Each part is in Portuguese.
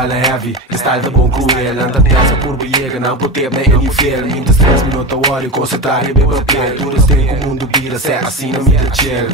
style heavy, style de bom cruel. Anda terça por biega, não pode ter nem infiel. Minta stress, minuto hora, concentrar e beber piel. Tudo tem que o mundo vira, se assim na minha chill.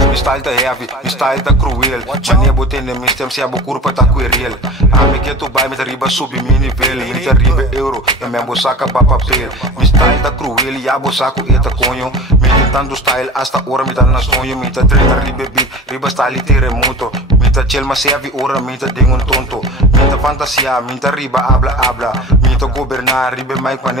Style da heavy, style da cruel. Mania botem na minha stem, se a curva tá com real. A me que tu vai, me riba sub mi nível. Me riba euro, e me saca pra papel. Me style da cruel, e a saco eta conho. Me tentando style, hasta hora me tá na sonho. Me tá 30 riba beat, riba style terremoto. Me tá chill, mas serve hora, me tá ding un tonto. Me tá fantasia, me tá riba habla. Me tá governar, riba Mike pane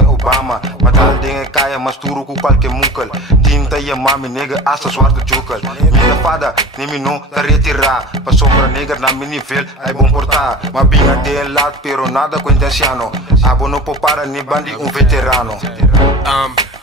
Obama. Matal ding kaya, mas turo com qualquer mucal. Tinta e a mami nega, hasta zwarte jokal. Me tá fada, nem me não tá retirar. Pa sombra negra na mi nível, ai bom portar. Ma binga de lat, pero nada com intensiano. Abo no popara, ni bandi un veterano.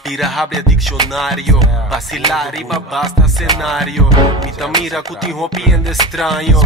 Pirahable diccionario, vacilar y basta cenario. Mita mira cuti hopi en extraño.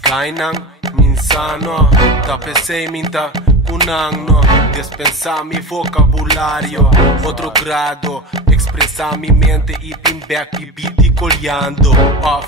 Kainan minsano, tapese minta kunangno. Despensar mi vocabulario, otro grado. Expresar mi mente y pinback y beat colhando. Off,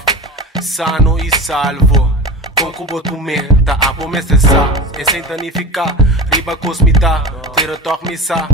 sano y salvo. Com cubo tu menta, abo me cessar. E sem danificar, riba cosmita. Tira toque missa.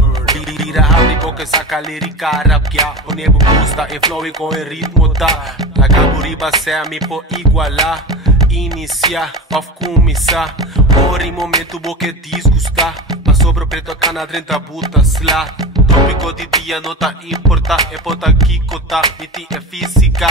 Vira abre boca, saca lírica, rapia. O nego gusta, e flow e com o ritmo tá. La gaburiba se a mi po igualar. Iniciar, off começar. Hora e momento boca disgustar. Mas sobre o preto a cana 30 butas lá. Tópico de dia não tá importar. É pota aqui cota, miti é física.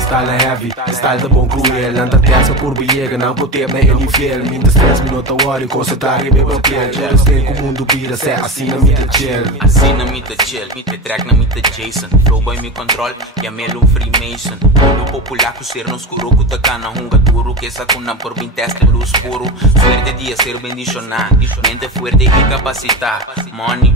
Style heavy, style de bom cruel. Anda terça por biega, não pode ter nem infiel. Minta stress, minuto hora, concentrar e beber piel. Todos tem que o mundo vira, se assim na minha chill. Assim na minha chill, te track na minha Jason. Flow boy me control, e a melo um Freemason. No popular com ser no escuro, com tacana hunga duro. Que essa cuna por 20 teste luz puro. Suerte dia ser bendicionar, mente fuerte e capacitar. Money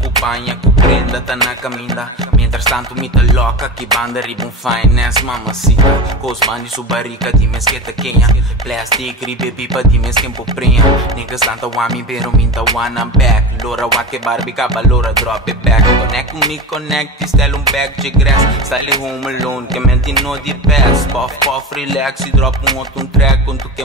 cupanha, prenda tá na caminda. Mientras tanto me tá louca, que banda ribon finance, mamacita. Cos bandi su barrica, dimes que ta quenha. Plastic, ribe pipa, dimes que empoprinha. Niggas tanta wami, pero minta one I'm back. Lora wake barbie, caba lora drop it back. Connect me, connect, style um bag de grass. Style home alone, que mente no de best. Puff, relax, e drop outro track. Quanto que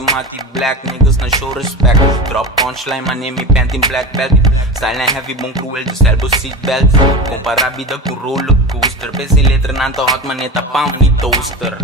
mate black, niggas na show respect. Drop punchline, my name me pant in black belt. Style heavy, bom cruel, de selbo seatbelt. Compara vida com roller coaster. Pensa em letra, nanta hot, maneta, pump e toaster.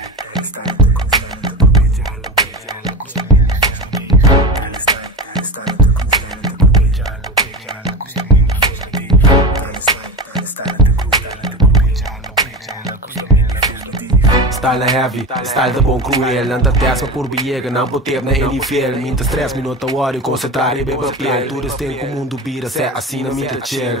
Style heavy, style de bom cruel. Anda terça por biega, não pode ter nem infiel. Minta stress, minuto hora, concentrar e beber piel. Tudo tem que o mundo vira, se assim na minha chill.